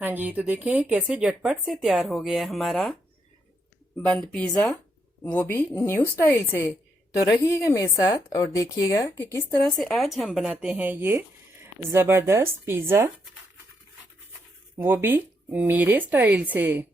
हाँ जी, तो देखें कैसे झटपट से तैयार हो गया है हमारा बंद पिज़्ज़ा, वो भी न्यू स्टाइल से। तो रहिएगा मेरे साथ और देखिएगा कि किस तरह से आज हम बनाते हैं ये ज़बरदस्त पिज़्ज़ा, वो भी मेरे स्टाइल से।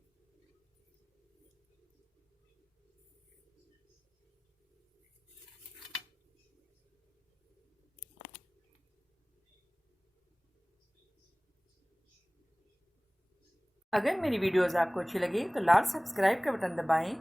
अगर मेरी वीडियोस आपको अच्छी लगे तो लाल सब्सक्राइब का बटन दबाएं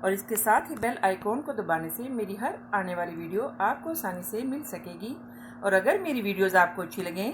और इसके साथ ही बेल आइकॉन को दबाने से मेरी हर आने वाली वीडियो आपको आसानी से मिल सकेगी। और अगर मेरी वीडियोस आपको अच्छी लगें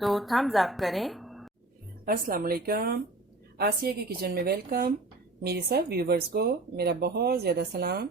तो थम्स अप करें। अस्सलाम वालेकुम, आसिया की किचन में वेलकम। मेरे सब व्यूवर्स को मेरा बहुत ज़्यादा सलाम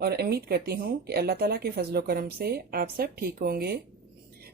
और उम्मीद करती हूँ कि अल्लाह ताला के फजलो करम से आप सब ठीक होंगे।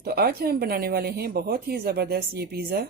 तो आज हम बनाने वाले हैं बहुत ही ज़बरदस्त ये पिज़्ज़ा।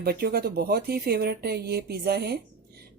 बच्चों का तो बहुत ही फेवरेट है ये पिज़्ज़ा है।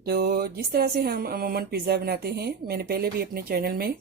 तो जिस तरह से हम अमूमन पिज़्ज़ा बनाते हैं, मैंने पहले भी अपने चैनल में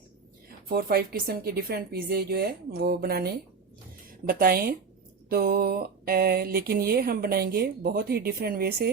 4-5 किस्म के डिफरेंट पिज़्ज़े जो है वो बनाने बताए हैं। तो लेकिन ये हम बनाएंगे बहुत ही डिफरेंट वे से।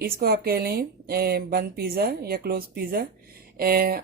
इसको आप कह लें बंद पिज़्ज़ा या क्लोज पिज़्ज़ा।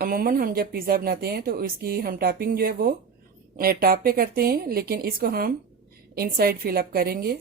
अमूमन हम जब पिज़्ज़ा बनाते हैं तो इसकी हम टॉपिंग जो है वो टॉप पे करते हैं, लेकिन इसको हम इनसाइड फिल अप करेंगे।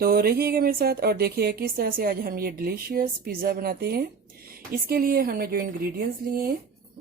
तो रहिएगा मेरे साथ और देखिए किस तरह से आज हम ये डिलीशियस पिज़्ज़ा बनाते हैं। इसके लिए हमने जो इंग्रेडिएंट्स लिए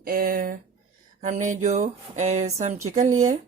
हैं, हमने जो सम चिकन लिया है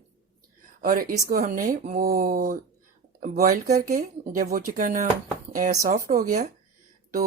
और इसको हमने वो बॉईल करके जब वो चिकन सॉफ्ट हो गया तो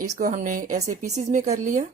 इसको हमने ऐसे पीसीज में कर लिया।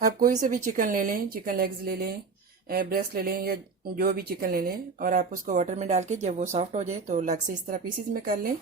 आप कोई से भी चिकन ले लें, चिकन लेग्स ले लें, ब्रेस्ट ले लें या जो भी चिकन ले लें और आप उसको वाटर में डाल के जब वो सॉफ्ट हो जाए तो अलग से इस तरह पीसीज में कर लें।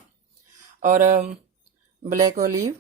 और ब्लैक ऑलिव,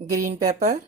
ग्रीन पेपर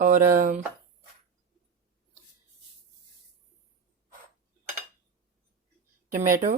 और टमाटो,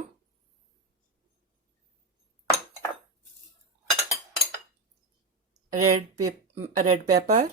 रेड पेपर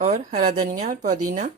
और हरा धनिया और पुदीना,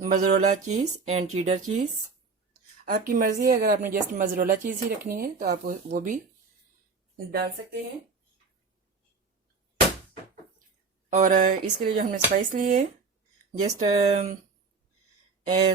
मोज़रेला चीज़ एंड चीडर चीज़। आपकी मर्ज़ी है, अगर आपने जस्ट मोज़रेला चीज़ ही रखनी है तो आप वो भी डाल सकते हैं। और इसके लिए जो हमने स्पाइस लिए just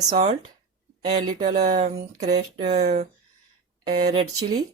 salt, little crushed red chilli,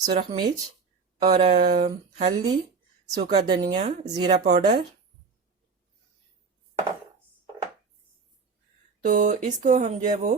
सुरख मिर्च और हल्दी, सूखा धनिया, ज़ीरा पाउडर। तो इसको हम जो है वो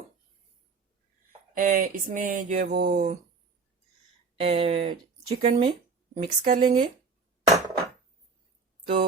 इसमें जो है वो चिकन में मिक्स कर लेंगे। तो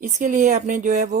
इसके लिए आपने जो है वो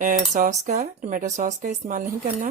सॉस का, टमाटो सॉस का इस्तेमाल नहीं करना।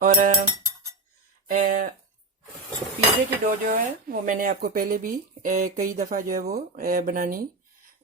और पिज़्ज़े की डो जो है वो मैंने आपको पहले भी कई दफ़ा जो है वो बनानी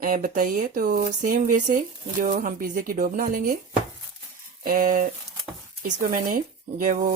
बताई है। तो सेम वे से जो हम पिज़्ज़े की डो बना लेंगे, इसको मैंने जो है वो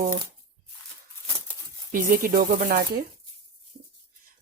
पिज़्ज़े की डो को बना के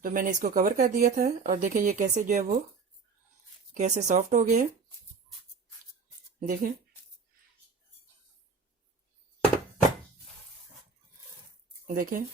तो मैंने इसको कवर कर दिया था और देखिए ये कैसे जो है वो कैसे सॉफ्ट हो गया है। देखें देखें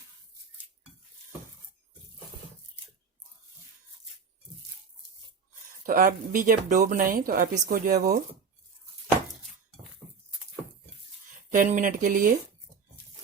तो आप भी जब डो बनाएं तो आप इसको जो है वो 10 मिनट के लिए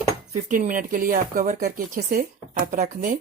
15 मिनट के लिए आप कवर करके अच्छे से आप रख दें।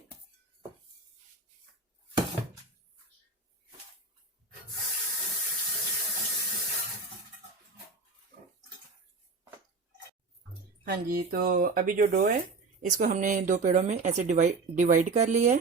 हाँ जी, तो अभी जो डो है इसको हमने दो पेड़ों में ऐसे डिवाइड कर लिया है।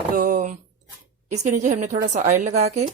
तो इसके नीचे हमने थोड़ा सा ऑयल लगा के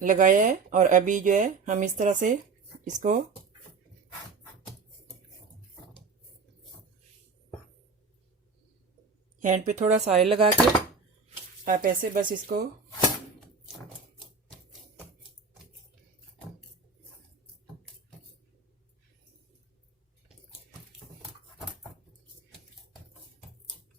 लगाया है और अभी जो है हम इस तरह से इसको हैंड पे थोड़ा सा ऑयल लगा के आप ऐसे बस इसको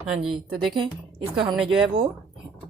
हाँ जी, तो देखें इसको हमने जो है वो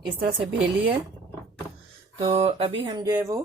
इस तरह से बेल लिया है। तो अभी हम जो है वो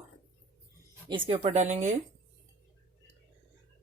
इसके ऊपर डालेंगे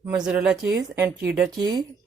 मोज़रेला चीज़ एंड चीडर चीज़।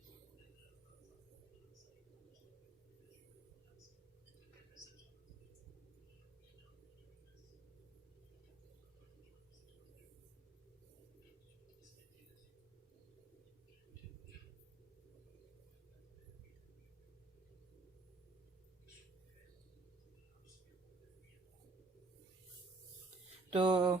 तो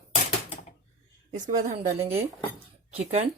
इसके बाद हम डालेंगे चिकन।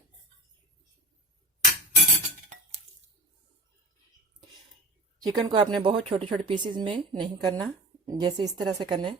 चिकन को आपने बहुत छोटे छोटे पीसेस में नहीं करना, जैसे इस तरह से करना है।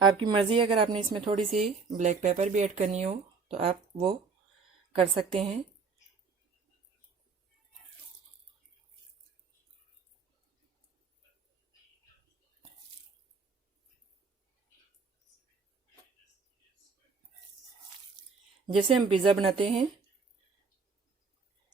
आपकी मर्ज़ी, अगर आपने इसमें थोड़ी सी ब्लैक पेपर भी ऐड करनी हो तो आप वो कर सकते हैं। जैसे हम पिज़्ज़ा बनाते हैं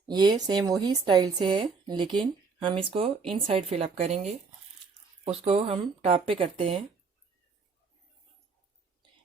ये सेम वही स्टाइल से है, लेकिन हम इसको इनसाइड फिलअप करेंगे, उसको हम टॉप पे करते हैं।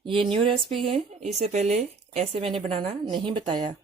ये न्यू रेसिपी है, इससे पहले ऐसे मैंने बनाना नहीं बताया।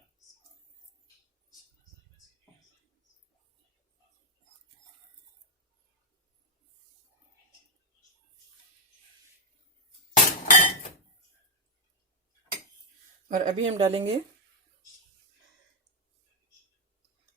और अभी हम डालेंगे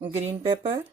green pepper,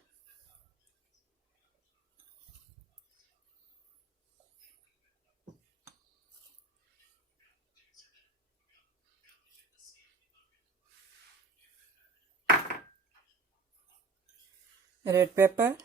red pepper,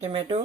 tomato,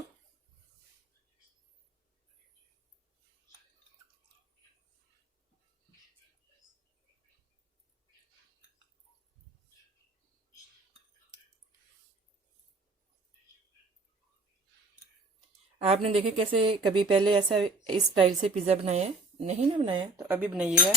आपने देखे कैसे कभी पहले ऐसा इस स्टाइल से पिज़्ज़ा बनाया है? नहीं ना बनाया तो अभी बनाइएगा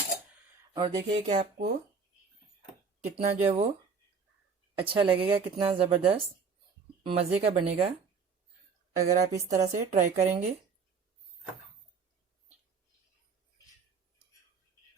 और देखिए कि आपको कितना जो है वो अच्छा लगेगा, कितना ज़बरदस्त मज़े का बनेगा अगर आप इस तरह से ट्राई करेंगे।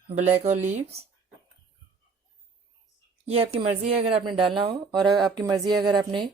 ब्लैक ऑलिव्स ये आपकी मर्ज़ी है अगर आपने डालना हो, और आपकी मर्ज़ी है अगर आपने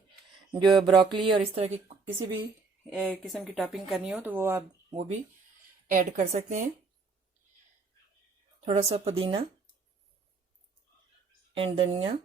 जो ब्रोकली और इस तरह की किसी भी किस्म की टॉपिंग करनी हो तो वो आप वो भी ऐड कर सकते हैं। थोड़ा सा पुदीना एंड धनिया।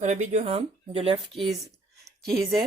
और अभी जो लेफ्ट चीज़ है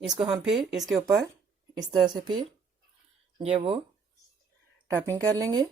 इसको हम फिर इसके ऊपर इस तरह से फिर जो वो टॉपिंग कर लेंगे।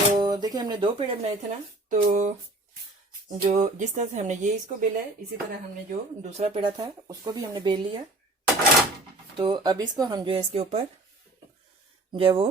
तो देखिए हमने 2 पेड़े बनाए थे ना, तो जो जिस तरह से हमने ये इसको बेला है इसी तरह हमने जो दूसरा पेड़ा था उसको भी हमने बेल लिया। तो अब इसको हम जो है इसके ऊपर जो है वो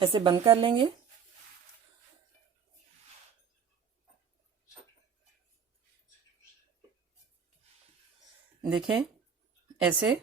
ऐसे बंद कर लेंगे। देखें ऐसे।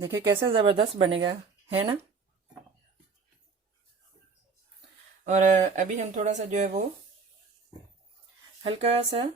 देखिए कैसे ज़बरदस्त बनेगा, है ना। और अभी हम थोड़ा सा जो है वो हल्का सा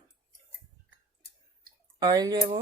ऑयल जो है वो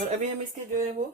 और अभी हम इसके जो है वो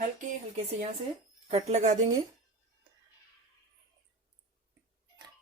हल्के हल्के से यहाँ से कट लगा देंगे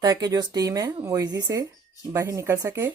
ताकि जो स्टीम है वो इजी से बाहर निकल सके।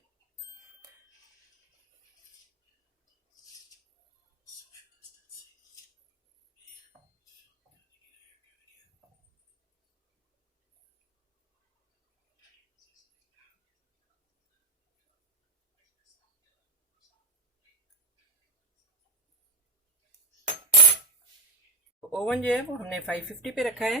ओवन जो है वो हमने 550 पे रखा है।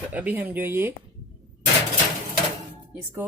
तो अभी हम जो ये इसको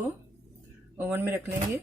ओवन में रख लेंगे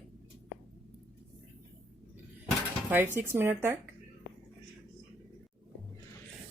5-6 मिनट तक।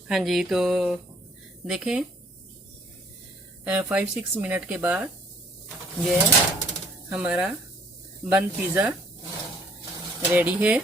हाँ जी, तो देखें 5-6 मिनट के बाद ये हमारा बन पिज़्ज़ा रेडी है।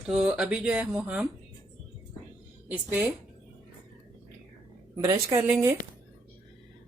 तो अभी जो है वो हम इस पे ब्रश कर लेंगे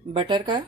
बटर का।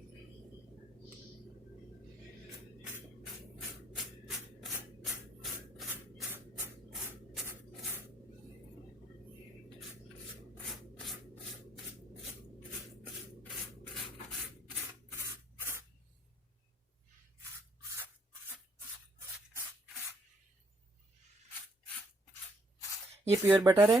ये प्योर बटर है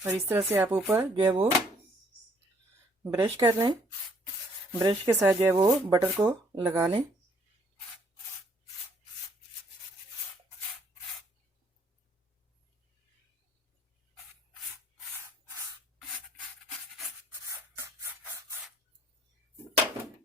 और इस तरह से आप ऊपर जो है वो ब्रश कर लें, ब्रश के साथ जो है वो बटर को लगा लें।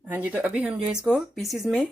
हाँ जी, तो अभी हम जो इसको पीसीज में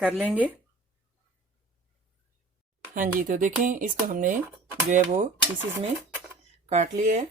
कर लेंगे। हाँ जी, तो देखें इसको हमने जो है वो पीसीज में काट लिया है।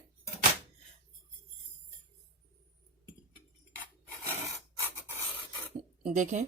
देखें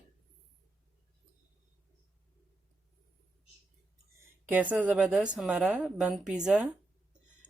कैसा ज़बरदस्त हमारा बन पिज़्ज़ा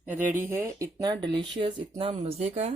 रेडी है। इतना डिलीशियस, इतना मज़े का।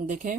देखें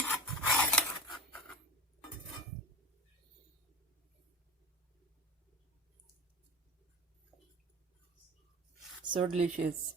सो डिलीशियस।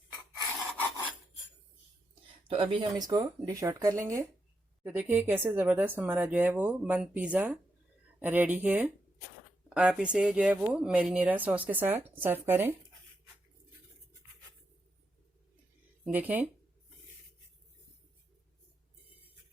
तो अभी हम इसको डिश आउट कर लेंगे। तो देखिए कैसे ज़बरदस्त हमारा जो है वो बन पिज़्ज़ा रेडी है। आप इसे जो है वो मैरिनेरा सॉस के साथ सर्व करें। देखें,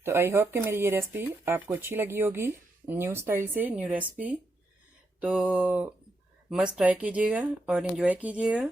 तो आई होप कि मेरी ये रेसिपी आपको अच्छी लगी होगी। न्यू स्टाइल से न्यू रेसिपी, तो मस्ट ट्राई कीजिएगा और इन्जॉय कीजिएगा।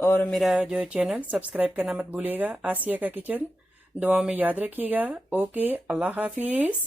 और मेरा जो चैनल सब्सक्राइब करना मत भूलिएगा। आसिया का किचन दुआओं में याद रखिएगा। ओके, अल्लाह हाफिज़।